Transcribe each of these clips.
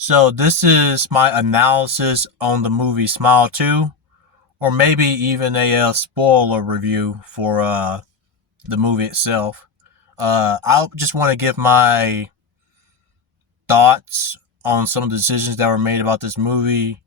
So this is my analysis on the movie Smile 2, or maybe even a spoiler review for the movie itself. I just want to give my thoughts on some of the decisions that were made about this movie,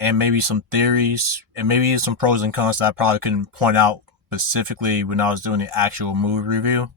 and maybe some theories, and maybe some pros and cons that I probably couldn't point out specifically when I was doing the actual movie review.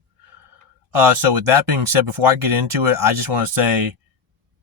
So with that being said, before I get into it, I just want to say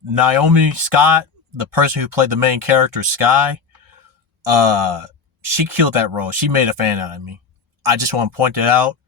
Naomi Scott, the person who played the main character Sky, uh, she killed that role. She made a fan out of me. I just want to point that out.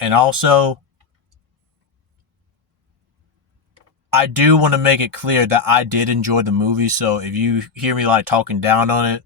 And also, I do want to make it clear that I did enjoy the movie. So if you hear me like talking down on it,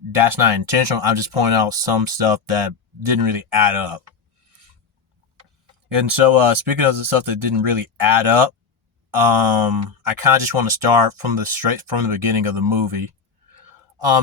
that's not intentional. I'm just pointing out some stuff that didn't really add up. And so, speaking of the stuff that didn't really add up, I kind of just want to start from the straight from the beginning of the movie.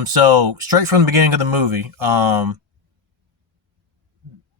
So straight from the beginning of the movie,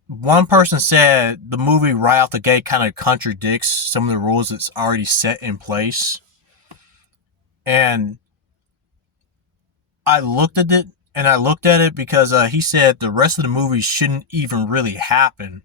one person said the movie right off the gate kind of contradicts some of the rules that's already set in place. And I looked at it because he said the rest of the movie shouldn't even really happen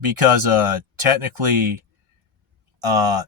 because technically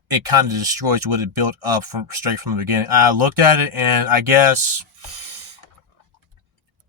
it kind of destroys what it built up from straight from the beginning. I looked at it, and I guess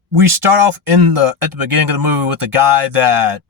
we start off at the beginning of the movie with the guy that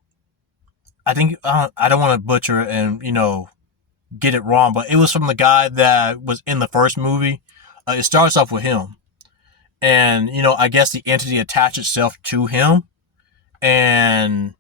I think I don't want to butcher it and get it wrong, but it was from the guy that was in the first movie. It starts off with him, and I guess the entity attached itself to him, and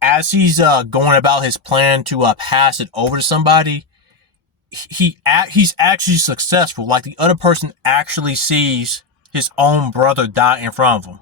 as he's going about his plan to pass it over to somebody, he's actually successful. Like, the other person actually sees his own brother die in front of him.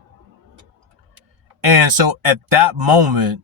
And so at that moment,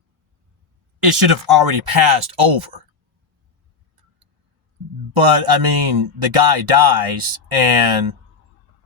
it should have already passed over. But I mean, the guy dies, and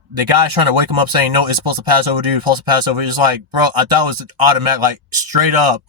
the guy's trying to wake him up saying, no, it's supposed to pass over, dude. It's supposed to pass over. It's like, bro, I thought it was automatic, like straight up.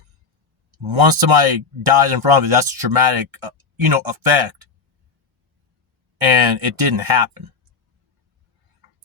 Once somebody dies in front of you, that's a traumatic, effect. And it didn't happen.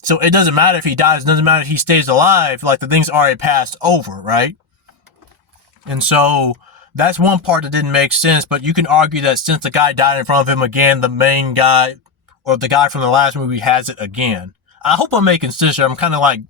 So it doesn't matter if he dies. It doesn't matter if he stays alive. Like, the thing's already passed over, right? And so that's one part that didn't make sense. But you can argue that since the guy died in front of him again, the main guy or the guy from the last movie has it again. I hope I'm making sense here. I'm kind of like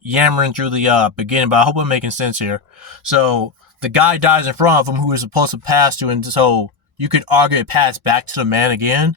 yammering through the beginning, but I hope I'm making sense here. So the guy dies in front of him who is supposed to pass to, and so you could argue it passed back to the man again.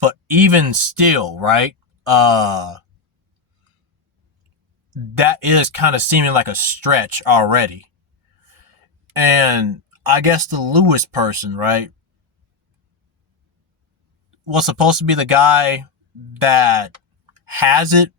But even still, right? That is kind of seeming like a stretch already. And I guess the Lewis person, right, was supposed to be the guy that has it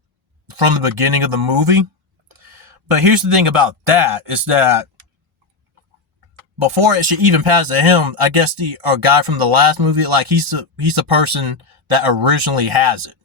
from the beginning of the movie. But here's the thing about that, is that before it should even pass to him, I guess the guy from the last movie, like, he's the person that originally has it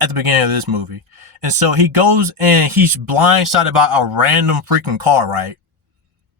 at the beginning of this movie. And so he goes and he's blindsided by a random freaking car, right?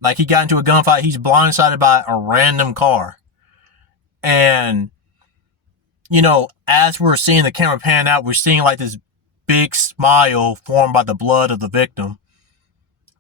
Like, he got into a gunfight, he's blindsided by a random car. And, as we're seeing the camera pan out, we're seeing like this big smile formed by the blood of the victim.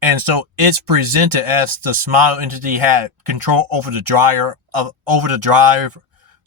And so it's presented as the smile entity had control over the driver.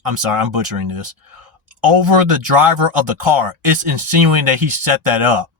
I'm sorry, I'm butchering this. Over the driver of the car. It's insinuating that he set that up.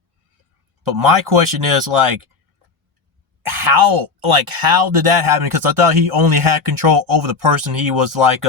But my question is, like, how did that happen? Because I thought he only had control over the person he was like,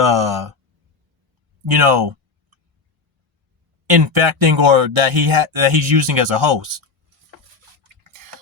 infecting, or that he's using as a host.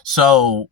So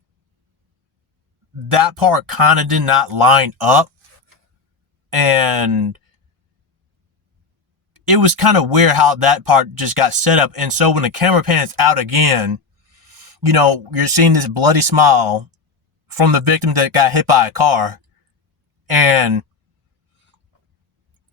that part kind of did not line up, and it was kind of weird how that part just got set up. And so when the camera pans out again, you're seeing this bloody smile from the victim that got hit by a car, and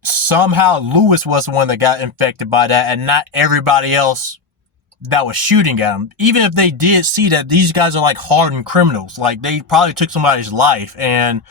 somehow Lewis was the one that got infected by that, and not everybody else that was shooting at him. Even if they did see that these guys are like hardened criminals, like, they probably took somebody's life, and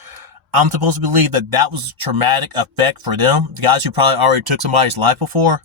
I'm supposed to believe that that was a traumatic effect for them, the guys who probably already took somebody's life before,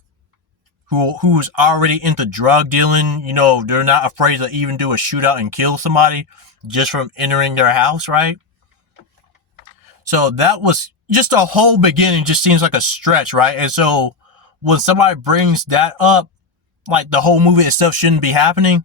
who's already into drug dealing. They're not afraid to even do a shootout and kill somebody just from entering their house, right? So that was just the whole beginning. Just seems like a stretch, right? And so when somebody brings that up, like the whole movie itself shouldn't be happening,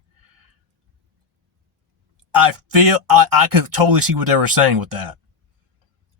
I feel I could totally see what they were saying with that.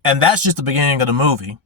And that's just the beginning of the movie.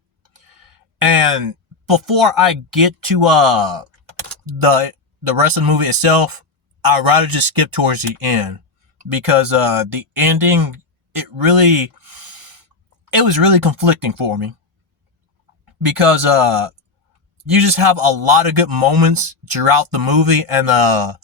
And before I get to the rest of the movie itself, I'd rather just skip towards the end, because the ending, it was really conflicting for me, because you just have a lot of good moments throughout the movie, and a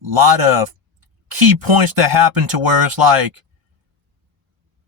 lot of key points that happen to where it's like,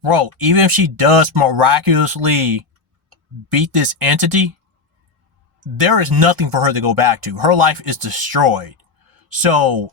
bro, even if she does miraculously beat this entity, there is nothing for her to go back to. Her life is destroyed. So,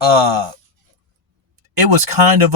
it was kind of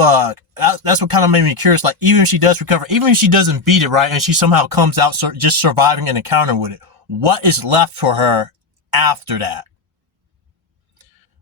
that's what kind of made me curious. Like, even if she does recover, even if she doesn't beat it, right, and she somehow comes out just surviving an encounter with it, what is left for her after that?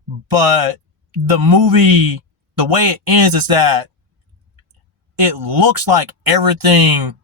But the movie, the way it ends is that it looks like everything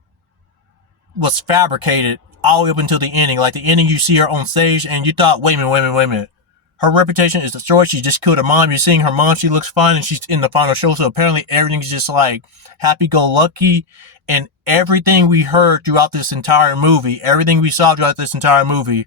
was fabricated all the way up until the ending. Like the ending, you see her on stage and you thought, wait a minute. Her reputation is destroyed. She just killed her mom. You're seeing her mom. She looks fine and she's in the final show. So apparently everything's just like happy-go-lucky. And everything we heard throughout this entire movie, everything we saw throughout this entire movie,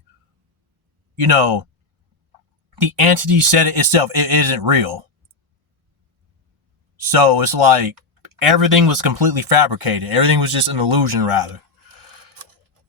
the entity said it itself. It isn't real. So it's like everything was completely fabricated. Everything was just an illusion, rather.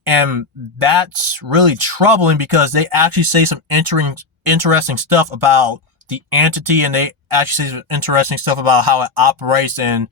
And that's really troubling, because they actually say some interesting stuff about the entity, and they actually say some interesting stuff about how it operates, and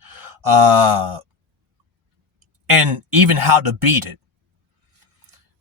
even how to beat it.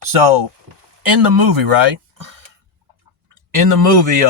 So in the movie, right? In the movie,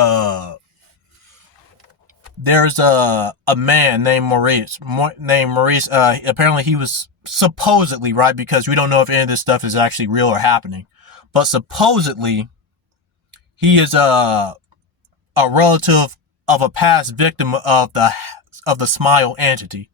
there's a man named Maurice. Apparently he was supposedly, right, because we don't know if any of this stuff is actually real or happening, but supposedly he is a relative of a past victim of the Smile entity,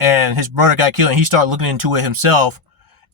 and his brother got killed, and he started looking into it himself,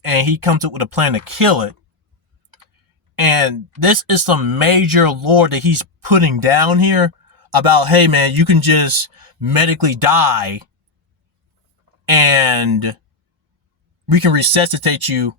and he comes up with a plan to kill it. And this is some major lore that he's putting down here about, hey man, you can just medically die and we can resuscitate you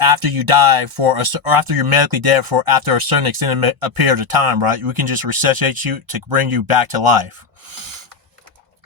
after you die or after you're medically dead for after a certain extended period of time, right? We can just resuscitate you to bring you back to life.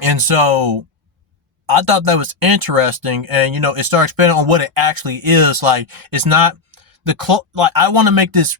And so I thought that was interesting, and it started expanding on what it actually is. Like, it's not I want to make this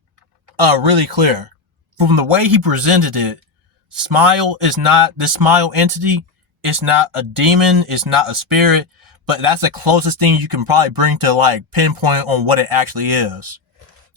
really clear. From the way he presented it, this Smile entity is not a demon, it's not a spirit, but that's the closest thing you can probably bring to like pinpoint on what it actually is.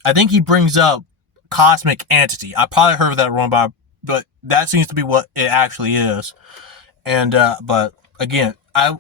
I think he brings up cosmic entity. I probably heard that wrong, but that seems to be what it actually is. And but again, I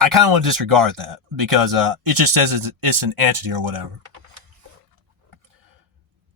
kind of want to disregard that, because it just says it's an entity or whatever.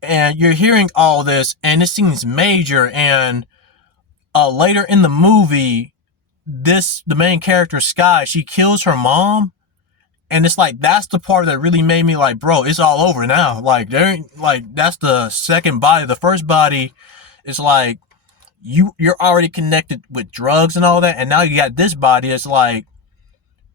And you're hearing all this, and it seems major. And later in the movie, the main character, Sky, she kills her mom, and it's like that's the part that really made me like, bro, it's all over now. Like that's the second body. The first body is like you're already connected with drugs and all that, and now you got this body. It's like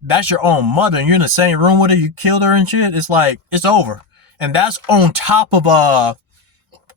that's your own mother, and you're in the same room with her. You killed her and shit. It's like it's over. And that's on top of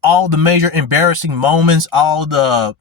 all the major embarrassing moments, all the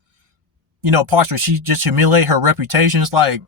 parts where she just humiliate her reputation. It's like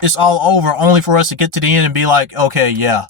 it's all over, only for us to get to the end and be like, okay, yeah,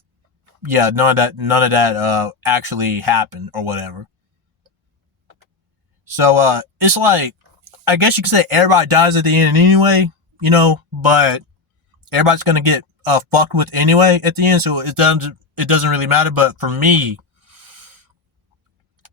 none of that actually happened or whatever. So it's like, I guess you could say everybody dies at the end anyway, but everybody's gonna get fucked with anyway at the end, so it doesn't really matter. But for me,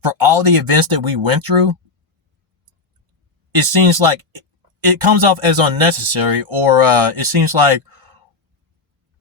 for all the events that we went through, it seems like it comes off as unnecessary, or it seems like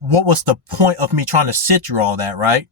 what was the point of me trying to sit through all that, right?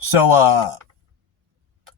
So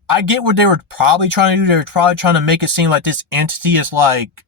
I get what they were probably trying to do. They were probably trying to make it seem like this entity is like,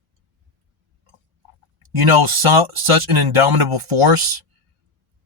such an indomitable force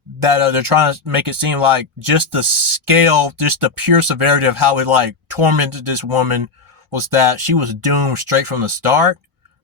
that they're trying to make it seem like just the scale, just the pure severity of how it like tormented this woman was that she was doomed straight from the start.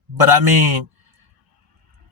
But I mean,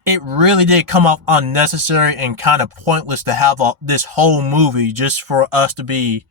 it really did come off unnecessary and kind of pointless to have this whole movie just for us to be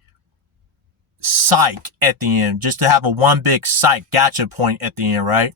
psych at the end, just to have a one big psych gotcha point at the end, right?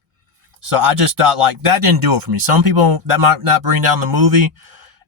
So I just thought like that didn't do it for me. Some people that might not bring down the movie,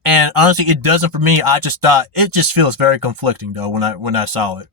and honestly, it doesn't for me. I just thought it just feels very conflicting though when I saw it.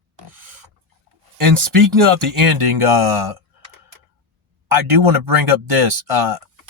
And speaking of the ending, I do want to bring up this.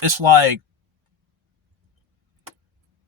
It's like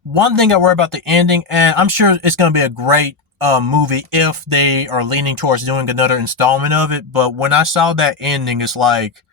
one thing I worry about the ending, and I'm sure it's going to be a great movie if they are leaning towards doing another installment of it. But when I saw that ending, it's like,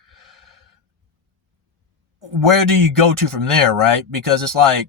where do you go to from there, right? Because it's like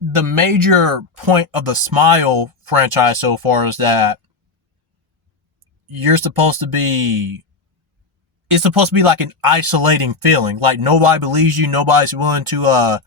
the major point of the Smile franchise so far is that you're supposed to be, it's supposed to be like an isolating feeling. Like nobody believes you, nobody's willing to,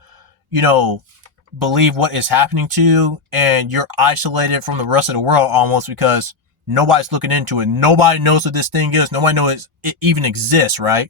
believe what is happening to you, and you're isolated from the rest of the world almost because nobody's looking into it. Nobody knows what this thing is. Nobody knows it even exists, right?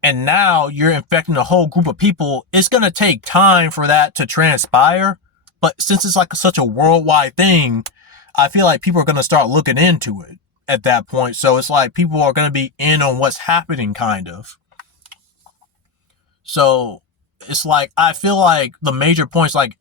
And now you're infecting a whole group of people. It's going to take time for that to transpire. But since it's like such a worldwide thing, I feel like people are going to start looking into it at that point. So it's like people are going to be in on what's happening, kind of. So it's like, I feel like the major points, like,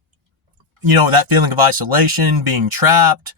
that feeling of isolation, being trapped,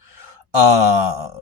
that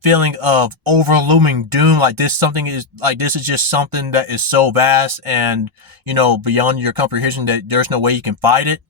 feeling of overlooming doom, like this is just something that is so vast and, beyond your comprehension that there's no way you can fight it.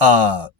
All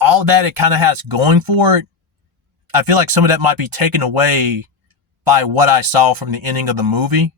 that it kind of has going for it, I feel like some of that might be taken away by what I saw from the ending of the movie.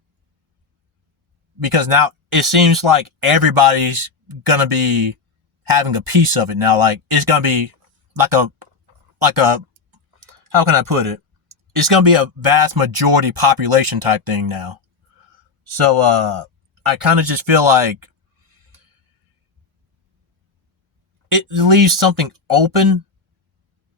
Because now it seems like everybody's gonna be having a piece of it now. Like it's gonna be like a how can I put it? It's gonna be a vast majority population type thing now. So I kind of just feel like it leaves something open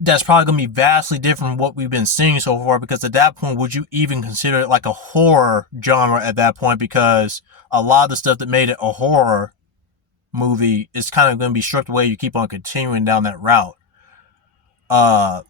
that's probably going to be vastly different from what we've been seeing so far, because at that point, would you even consider it like a horror genre at that point? Because a lot of the stuff that made it a horror movie is kind of going to be stripped away. You keep on continuing down that route. And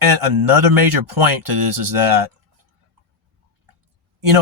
another major point to this is that,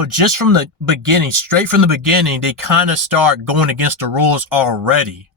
just from the beginning, straight from the beginning, they kind of start going against the rules already.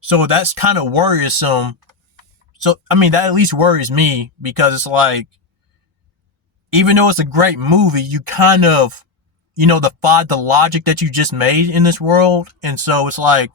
So that's kind of worrisome. So, I mean, that at least worries me, because it's like, even though it's a great movie, you kind of, defied the logic that you just made in this world. And so it's like,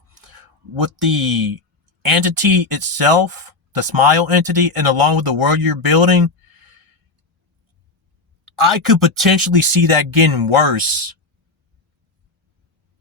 with the entity itself, the Smile entity, and along with the world you're building, I could potentially see that getting worse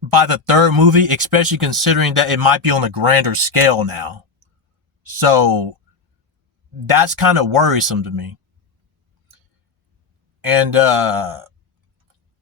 by the third movie, especially considering that it might be on a grander scale now. So that's kind of worrisome to me. And I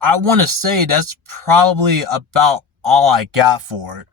want to say that's probably about all I got for it.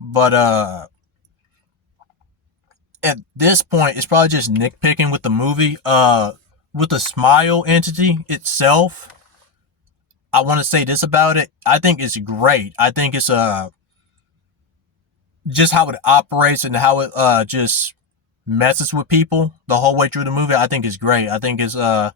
But at this point, it's probably just nitpicking with the movie. With the Smile entity itself, I want to say this about it. I think it's great. I think it's just how it operates and how it just messes with people the whole way through the movie. I think is great. I think it's a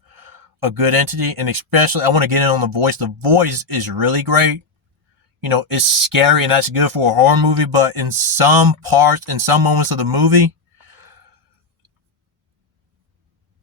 good entity, and especially I want to get in on the voice. The voice is really great. It's scary, and that's good for a horror movie. But in some parts, in some moments of the movie,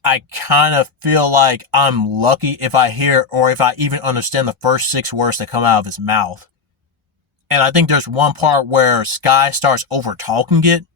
I kind of feel like I'm lucky if I hear or if I even understand the first 6 words that come out of his mouth. And I think there's one part where Sky starts over talking it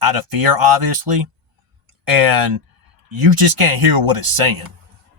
out of fear, obviously, and you just can't hear what it's saying.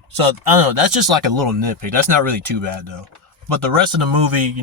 So I don't know. That's just like a little nitpick. That's not really too bad though. But the rest of the movie,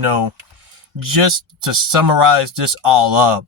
just to summarize this all up,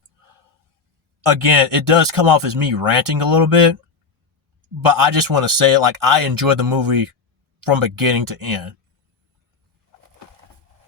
again, it does come off as me ranting a little bit, but I just want to say, like, I enjoyed the movie from beginning to end.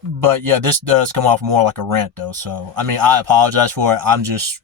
But yeah, this does come off more like a rant, though. So, I mean, I apologize for it. I'm just,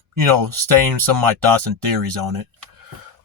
stating some of my thoughts and theories on it.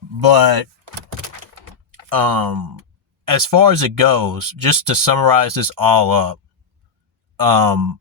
But, as far as it goes, just to summarize this all up, um,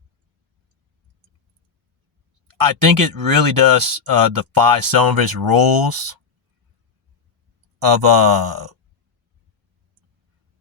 I think it really does defy some of its rules of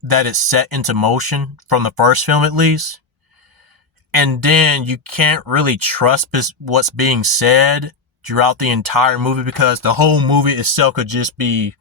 that it's set into motion from the first film, at least. And then you can't really trust what's being said throughout the entire movie, because the whole movie itself could just be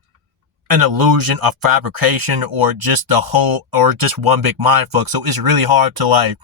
an illusion, a fabrication, or just one big mindfuck. So it's really hard to, like,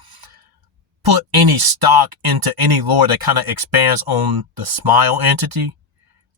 put any stock into any lore that kind of expands on the Smile entity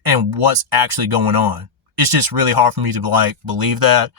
and what's actually going on. It's just really hard for me to, like, believe that.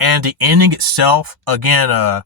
And the ending itself, again, I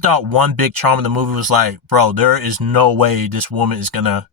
thought one big charm of the movie was, like, bro, there is no way this woman is gonna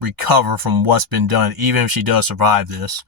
recover from what's been done, even if she does survive this.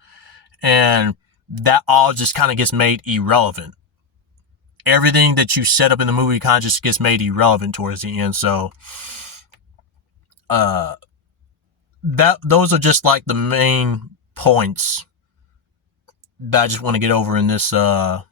And that all just kind of gets made irrelevant. Everything that you set up in the movie kind of just gets made irrelevant towards the end. So, those are just, like, the main points that I just want to get over in this. I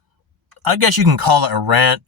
guess you can call it a rant.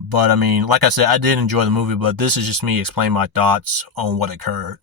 But, I mean, like I said, I did enjoy the movie, but this is just me explaining my thoughts on what occurred.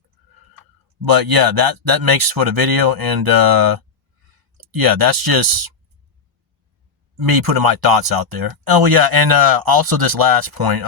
But yeah, that makes for the video, and yeah, that's just me putting my thoughts out there. Oh yeah, and also this last point,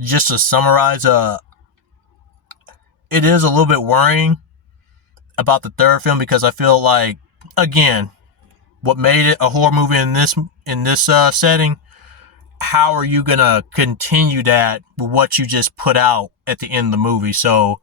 just to summarize, it is a little bit worrying about the third film, because I feel like, again, what made it a horror movie in this setting, how are you gonna continue that with what you just put out at the end of the movie? So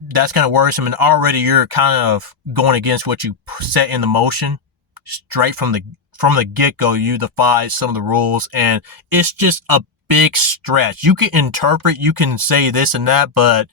that's kind of worrisome, and already you're kind of going against what you set in the motion straight from the get-go. You defy some of the rules, and it's just a big stretch. You can interpret, you can say this and that, but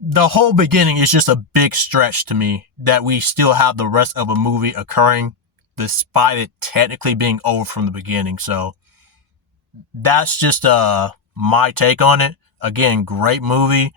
the whole beginning is just a big stretch to me, that we still have the rest of a movie occurring despite it technically being over from the beginning. So that's just my take on it. Again, great movie,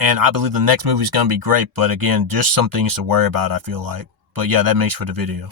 and I believe the next movie is going to be great, but again, just some things to worry about, I feel like. But yeah, that makes for the video.